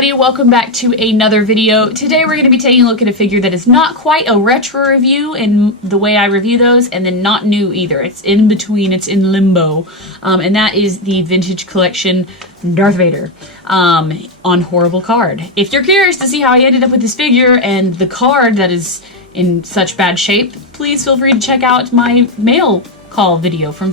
everybody, welcome back to another video. Today we're going to be taking a look at a figure that is not quite a retro review in the way I review those, and then not new either. It's in between, it's in limbo, and that is the Vintage Collection Darth Vader on Horrible Card. If you're curious to see how I ended up with this figure and the card that is in such bad shape, please feel free to check out my mail call video from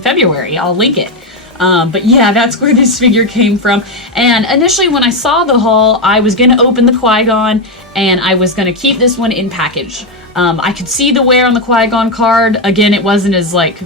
February. I'll link it. But yeah, that's where this figure came from. And initially when I saw the haul, I was going to open the Qui-Gon and I was going to keep this one in package. I could see the wear on the Qui-Gon card. Again, it wasn't as like,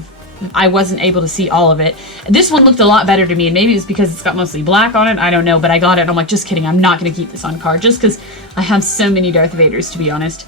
I wasn't able to see all of it. This one looked a lot better to me, and maybe it's because it's got mostly black on it. I don't know, but I got it and I'm like, just kidding, I'm not going to keep this on card just because I have so many Darth Vaders, to be honest.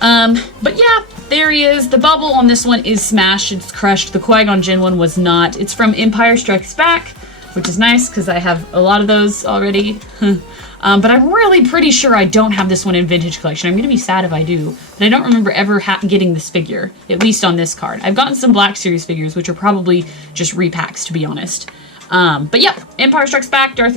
But yeah, there he is. The bubble on this one is smashed, it's crushed. The Qui-Gon Jinn one was not. It's from Empire Strikes Back, which is nice because I have a lot of those already. But I'm really pretty sure I don't have this one in Vintage Collection. I'm going to be sad if I do, but I don't remember ever getting this figure, at least on this card. I've gotten some Black Series figures, which are probably just repacks, to be honest. But yeah, Empire Strikes Back, Darth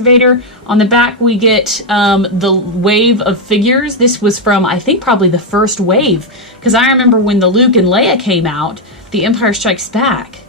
Vader. On the back we get the wave of figures. This was from, I think, probably the first wave, because I remember when the Luke and Leia came out, the Empire Strikes Back,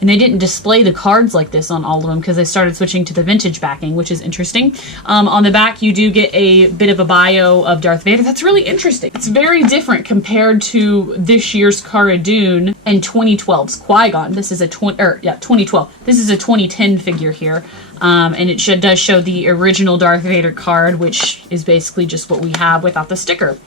and they didn't display the cards like this on all of them because they started switching to the vintage backing, which is interesting. On the back you do get a bit of a bio of Darth Vader. That's really interesting. It's very different compared to this year's Cara Dune and 2012's Qui-Gon. This is a 2012. This is a 2010 figure here. And it does show the original Darth Vader card, which is basically just what we have without the sticker.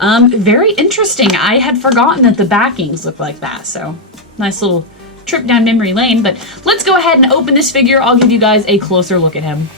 Very interesting. I had forgotten that the backings look like that, so nice little trip down memory lane. But let's go ahead and open this figure. I'll give you guys a closer look at him.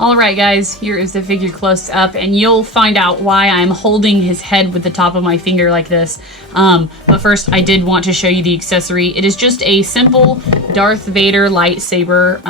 Alright guys, here is the figure close up, and you'll find out why I'm holding his head with the top of my finger like this. But first I did want to show you the accessory. It is just a simple Darth Vader lightsaber.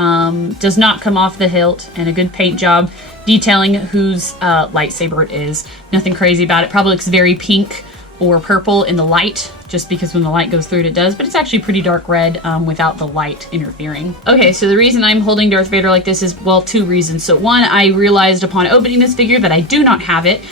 Does not come off the hilt, and a good paint job detailing whose lightsaber it is. Nothing crazy about it. Probably looks very pink or purple in the light, just because when the light goes through it, it does, but it's actually pretty dark red without the light interfering. Okay, so the reason I'm holding Darth Vader like this is, well, two reasons. So one, I realized upon opening this figure that I do not have it,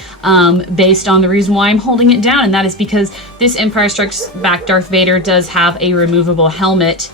based on the reason why I'm holding it down, and that is because this Empire Strikes Back Darth Vader does have a removable helmet.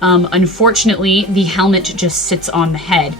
Unfortunately, the helmet just sits on the head.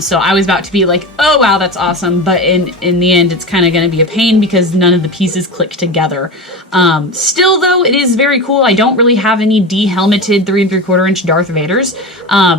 So I was about to be like, oh wow, that's awesome, but in the end it's kind of going to be a pain because none of the pieces click together. Still though, it is very cool. I don't really have any de-helmeted 3 3/4 inch Darth Vaders,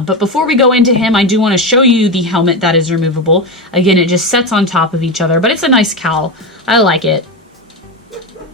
but before we go into him, I do want to show you the helmet that is removable. Again, it just sets on top of each other, but it's a nice cowl. I like it.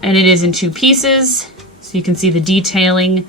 And it is in 2 pieces, so you can see the detailing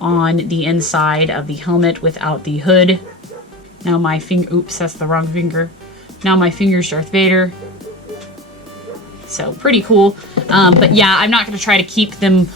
on the inside of the helmet without the hood. Now my finger, oops, that's the wrong finger. Now my finger's Darth Vader. So pretty cool. But yeah, I'm not going to try to keep the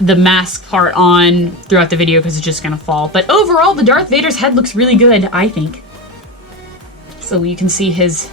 mask part on throughout the video because it's just going to fall. But overall, the Darth Vader's head looks really good, I think. So you can see his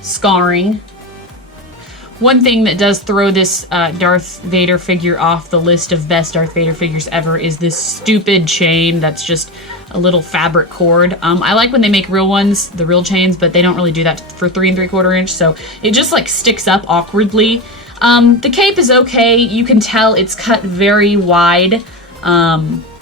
scarring. One thing that does throw this Darth Vader figure off the list of best Darth Vader figures ever is this stupid chain that's just a little fabric cord. I like when they make real ones, the real chains, but they don't really do that for 3 3/4 inch, so it just like sticks up awkwardly. The cape is okay. You can tell it's cut very wide,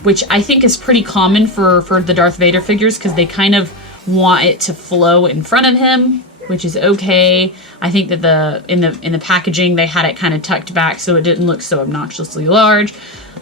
which I think is pretty common for the Darth Vader figures because they kind of want it to flow in front of him, which is okay. I think that in the packaging they had it kind of tucked back so it didn't look so obnoxiously large.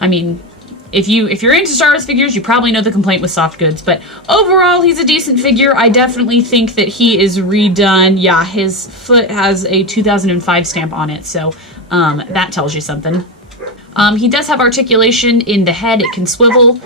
I mean, if you're into Star Wars figures, you probably know the complaint with soft goods, but overall he's a decent figure. I definitely think that he is redone. Yeah, his foot has a 2005 stamp on it, so that tells you something. He does have articulation in the head. It can swivel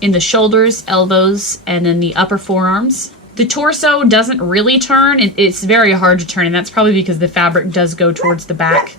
in the shoulders, elbows, and then the upper forearms. The torso doesn't really turn. It's very hard to turn, and that's probably because the fabric does go towards the back.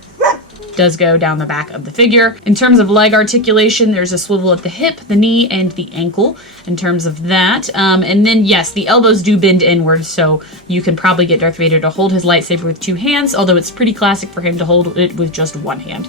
does go down the back of the figure. In terms of leg articulation, there's a swivel at the hip, the knee, and the ankle in terms of that. And then, yes, the elbows do bend inward, so you can probably get Darth Vader to hold his lightsaber with 2 hands, although it's pretty classic for him to hold it with just 1 hand.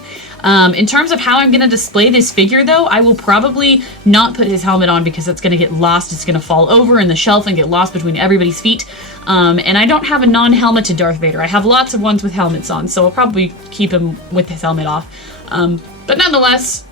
In terms of how I'm going to display this figure, though, I will probably not put his helmet on because it's going to get lost. It's going to fall over in the shelf and get lost between everybody's feet. And I don't have a non-helmeted Darth Vader. I have lots of ones with helmets on, so I'll probably keep him with his helmet off. But nonetheless,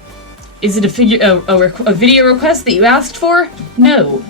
is it a video request that you asked for? No.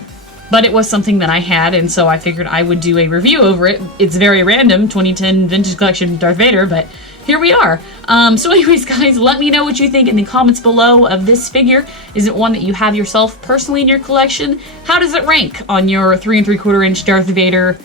But it was something that I had, and so I figured I would do a review over it. It's very random, 2010 Vintage Collection Darth Vader, but here we are. So anyways, guys, let me know what you think in the comments below of this figure. Is it one that you have yourself personally in your collection? How does it rank on your 3 3/4 inch Darth Vader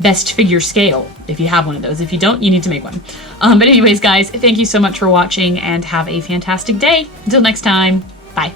best figure scale, if you have one of those? If you don't, you need to make one. But anyways, guys, thank you so much for watching, and have a fantastic day. Until next time, bye.